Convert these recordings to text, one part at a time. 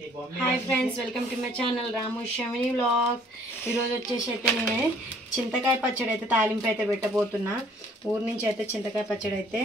Hi friends welcome to my channel Ramu Shamini vlogs ఈరోజు వచ్చేసి అయితే నేను చింతకాయ పచ్చడి అయితే తాలింపు అయితే పెట్టబోతున్నా ఊరు నుంచి అయితే చింతకాయ పచ్చడి అయితే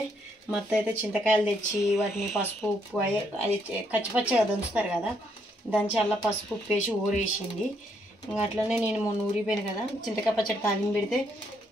మొత్తం అయితే చింతకాయలు తెచ్చి వాటిని పసుపు ఉప్పు అది కచ్చిపచ్చగా దంచుతారు కదా దంచి అలా పసుపు ఉప్పు వేసి ఊరేసింది ఇంకా అట్లనే నేను మొన్న ఊరిపోయాను కదా చింతకాయ పచ్చడి తాలింపు పెడితే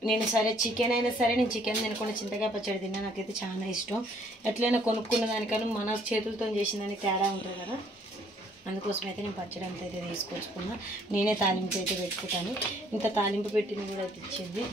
నేను సరే చికెన్ అయినా సరే నేను చికెన్ తినకుండా చింతకాయ పచ్చడి తిన్నా నాకైతే చాలా ఇష్టం ఎట్లయినా కొనుక్కున్న దానికన్నా మన చేతులతో చేసిన దానికి తేడా ఉంటుంది కదా అందుకోసం అయితే నేను పచ్చడి అంతా అయితే తీసుకొచ్చుకున్నా నేనే తాలింపు అయితే పెట్టుకుంటాను ఇంత తాలింపు పెట్టింది కూడా అయితే ఇచ్చింది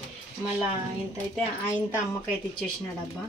మళ్ళీ ఇంత అయితే ఇంత అమ్మకైతే ఇచ్చేసిన డబ్బా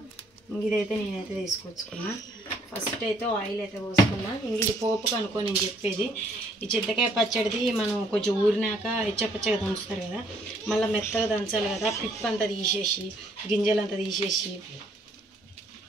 ఇదైతే నేనైతే తీసుకొచ్చుకున్నా ఫస్ట్ అయితే ఆయిల్ అయితే పోసుకున్నా ఇది పోపుకు అనుకో నేను చెప్పేది ఈ చింతకాయ పచ్చడిది మనం కొంచెం ఊరినాక ఇచ్చపచ్చగా దంచుతారు కదా మళ్ళీ మెత్తగా దంచాలి కదా పిప్పు అంతా తీసేసి గింజలంతా తీసేసి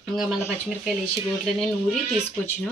ఇంకా మళ్ళీ పచ్చిమిరకాయలు వేసి రోట్లోనే నూరి తీసుకొచ్చిన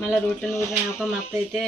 మళ్ళీ రోట్లో నూరినాక మా అత్త అయితే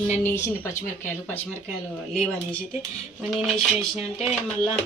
నన్ను వేసింది పచ్చిమిరకాయలు లేవనేసి అయితే నేను వేసిన అంటే మళ్ళీ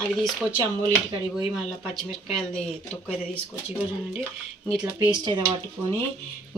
అవి తీసుకొచ్చి అమ్మోళ్ళ ఇంటికి అడిగిపోయి మళ్ళీ పచ్చిమిరకాయలది తొక్కు అయితే తీసుకొచ్చి ఈరోజు నుండి ఇట్లా పేస్ట్ అయితే పట్టుకొని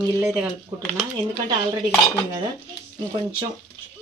ఇల్లు అయితే కలుపుకుంటున్నా ఎందుకంటే ఆల్రెడీ కలిపింది కదా ఇంకొంచెం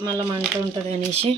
మళ్ళీ మంట ఉంటుంది అనేసి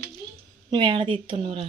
నువ్వు ఏడ తీస్తున్నావురా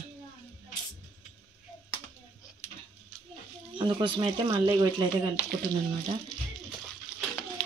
అందుకోసం అయితే మళ్ళీ ఇట్లయితే కలుపుకుంటున్నాను అనమాట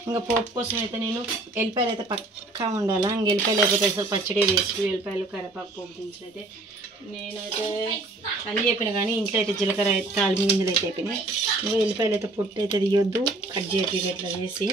ఇంకా పోపు కోసం అయితే నేను ఎల్లిపాయలు అయితే పక్కా ఉండాలా ఇంక ఎల్లిపాయలు లేకపోతే అసలు పచ్చడి వేస్ట్ ఎల్లిపాయలు కరివేపాకు పోపు దినుసులు అయితే నేనైతే అన్నీ చెప్పిన కానీ ఇంట్లో అయితే జీలకర్ర అయితే తాలింపు గింజలు అయితే అయిపోయినాయి ఇంకా ఎల్లిపాయలు అయితే పొట్టు అయితే తీయొద్దు కట్ చేసి ఇట్లా వేసి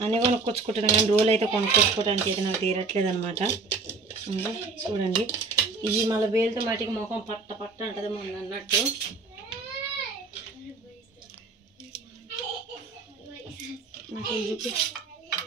అన్నీ కొనుక్కొచ్చుకుంటున్నాను కానీ రోలు అయితే కొనుక్కొచ్చుకోవడానికి అయితే నాకు తీరట్లేదు అనమాట చూడండి ఇది మళ్ళీ వేలుతో మాటికి ముఖం పట్ట అంటది మొన్న అన్నట్టు నాకు ఇది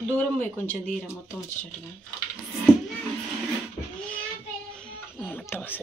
దూరం పోయి కొంచెం తీరా మొత్తం వచ్చేటట్టుగా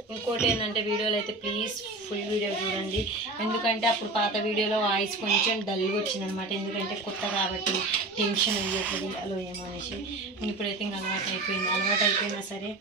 ఇంకోటి ఏంటంటే వీడియోలో అయితే ప్లీజ్ ఫుల్ వీడియో చూడండి ఎందుకంటే అప్పుడు పాత వీడియోలో వాయిస్ కొంచెం డల్గా వచ్చిందనమాట ఎందుకంటే కొత్త కాబట్టి టెన్షన్ అయ్యేది అలో ఏమో అనేసి ఇప్పుడైతే ఇంకా అలవాటు అయిపోయినా సరే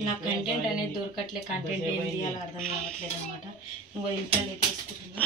నాకు కంటెంట్ అనేది దొరకట్లే కంటెంట్ ఏం తీయాలో అర్థం కావట్లేదు అనమాట ఇంకో ఇంట్లో తీసుకుంటున్నా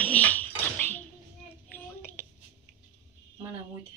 మన మూతి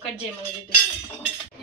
కట్ చేయమని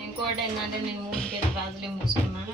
ఇంకోటి ఏంటంటే నేను మూతికి అయితే రాజులే మూసుకున్నాను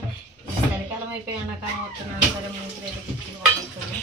చలికాలం అయిపోయి ఎండాకాలం వస్తున్నాను సరే మూతికి అయితే గుర్తులు వాడుతున్నాను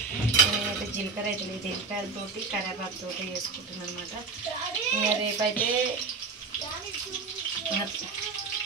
నేనైతే జీలకర్ర అయితే లేదు జీలకర్రతోటి కరివేపాకుతోటి వేసుకుంటున్నాను అనమాట ఇంకా రేపైతే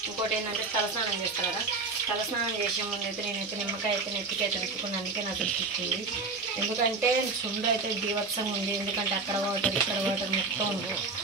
ఇంకోటి ఏంటంటే తలస్నానం చేస్తారు కదా తలస్నానం చేసే ముందు అయితే నేనైతే నిమ్మకాయ అయితే నెత్తికి అయితే పెట్టుకున్నాను అందుకే నాకు అనిపిస్తుంది ఎందుకంటే చుండు అయితే బీభత్సంగా ఉంది ఎందుకంటే అక్కడ వాటర్ ఇక్కడ వాటర్ మొత్తం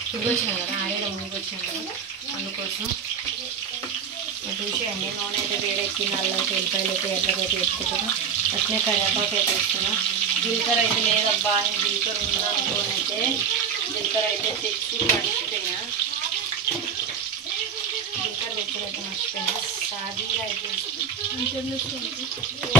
ఫుడ్ వచ్చినాం కదా ఆరేదో ముందుకు వచ్చినాం కదా అందుకోసం చూసేయండి నూనె అయితే వేడెక్కి నల్లకి ఎల్లిపాయలు అయితే ఎర్రగా అయితే వేసుకుంటాను అట్నే కరివేపాకు అయితే వేస్తున్నాను జీలకర్ర అయితే లేదబ్బా అని జీలకర్ర ఉందనుకోని అయితే జీలకర్ర అయితే తెచ్చి మర్చిపోయినా జీలకర్ర తెచ్చి మర్చిపోయినా సాజీగా అయితే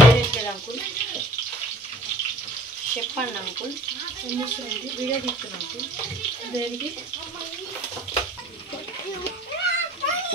వేయట్లేదు అంకుల్ చెప్పండి అంకుల్ వీడియో తీస్తున్నాను అంకుల్ దేనికి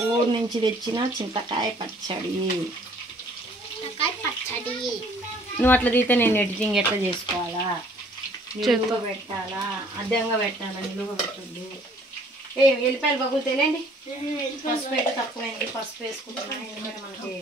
ఊరు నుంచి తెచ్చిన చింతకాయ పచ్చడి నువ్వు అట్లా తీస్తే నేను ఎడిటింగ్ ఎట్లా చేసుకోవాలా నిలువుగా పెట్టాలా అడ్డంగా పెట్టాలా నిలువుగా పెట్టండి ఎల్లిపాయలు బగులు తెలియండి పసుపు అయితే తక్కువైంది పసుపు వేసుకుంటున్నాను ఎందుకంటే మనకి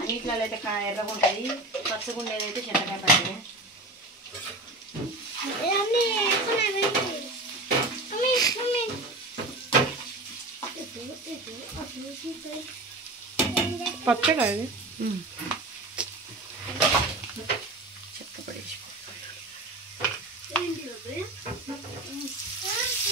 అన్నిట్లో అయితే ఎర్రగా ఉంటుంది పచ్చగా ఉండేది అయితే చింతకాయ పచ్చడి పచ్చగా అది చెక్క పడేసి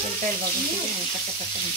ఎల్లిపాయలు బాగుంటుంది నేను పట్టండి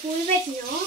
పూలు పెట్టినా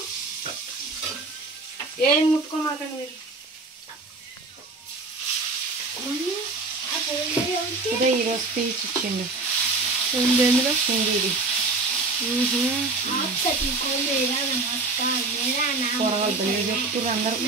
ఏం ముట్టుకోమాకండి మీరు ఇదే ఈరోజు స్పీచ్ ఇచ్చిండు ఎందులో హిందీది చెప్తున్నారు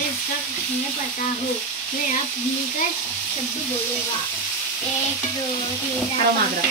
అందరూ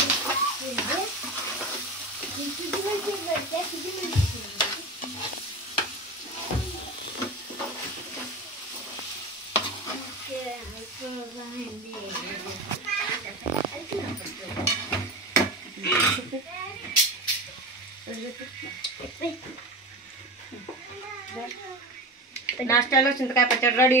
నాష్టాలో చింతకాయ పచ్చడి రెడీ.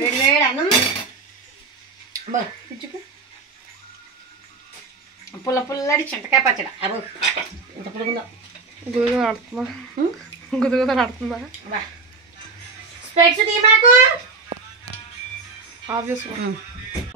వేడి వేడి అన్నం పుల్ల పుల్లడి చింతకాయ పచ్చడి. అబ్బో ఎంత పులుగుందో. గుదగుదలాడుతుందా? స్పెక్స్ తీ మాకు.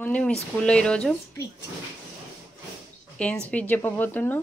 ఉంది మీ స్కూల్లో ఈరోజు ఏం స్పీచ్ చెప్పబోతున్నావు?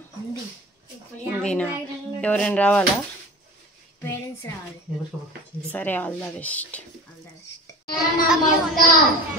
హిందీనా? ఎవరైనా రావాలా? సరే, ఆల్ ద బెస్ట్.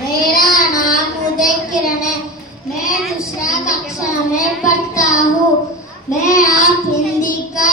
मेरा नाम उदय किरण है। मैं दूसरा कक्षा में पढ़ता हूँ। मैं आप हिंदी का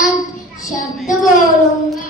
शब्द बोलूँगा।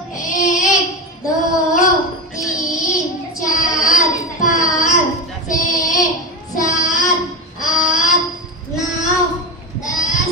1 2 3 4 5 6 7 8 9 10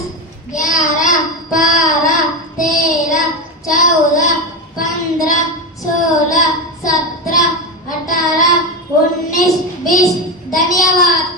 11 12 13 14 15 16 17 18 19 20. ధన్యవాద్.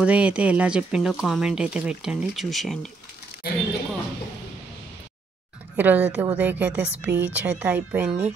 ఉదయ్ అయితే ఎలా చెప్పిండో కామెంట్ అయితే పెట్టండి, చూసేయండి. ఈరోజైతే ఉదయ్కి అయితే స్పీచ్ అయితే అయిపోయింది.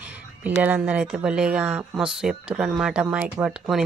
పిల్లలందరూ అయితే భలేగా మస్తు చెప్తున్నారు అనమాట. మైక్ పట్టుకొని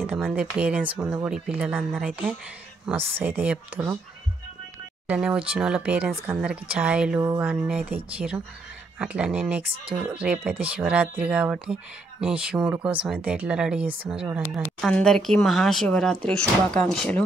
ఇంతమంది పేరెంట్స్ ముందు కూడా ఈ పిల్లలందరూ అయితే మస్తు అయితే చెప్తారు. ఇట్లానే వచ్చిన వాళ్ళ పేరెంట్స్కి అందరికీ ఛాయలు అన్నీ అయితే ఇచ్చారు. అట్లనే నెక్స్ట్ రేపైతే శివరాత్రి కాబట్టి నేను శివుడు కోసం అయితే ఎట్లా రెడీ చేస్తున్నా చూడండి. అందరికీ మహాశివరాత్రి శుభాకాంక్షలు.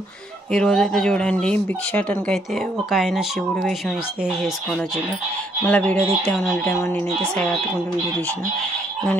ఈరోజైతే చూడండి భిక్షాటన్కి అయితే ఒక ఆయన శివుడు వేషం ఇస్తే చేసుకొని వచ్చిండు. మళ్ళీ వీడియో తీద్దామని అంటేమో నేనైతే సగట్టుకుంటూ వీడియో తీసిన.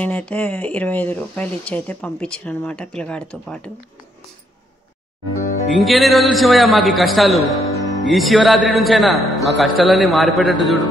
నేనైతే 25 రూపాయలు ఇచ్చి అయితే పంపించాను అనమాట పిల్లగాడితో పాటు. ఇంకెన్ని రోజులు శివయ్య మాకు కష్టాలు? ఈ శివరాత్రి నుంచైనా మా కష్టాలన్నీ మారిపోయేటట్టు చూడు.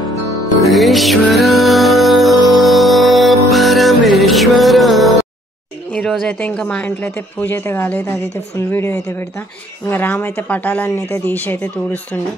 ఈరోజైతే ఇంకా మా ఇంట్లో అయితే పూజ అయితే కాలేదు. అదైతే ఫుల్ వీడియో అయితే పెడతా. ఇంకా రామ్ అయితే పటాలన్నీ అయితే తీసి అయితే తుడుస్తుండు.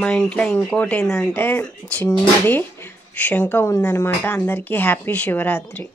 మా ఇంట్లో ఇంకోటి ఏంటంటే చిన్నది శంఖ ఉందన్నమాట. అందరికీ హ్యాపీ శివరాత్రి.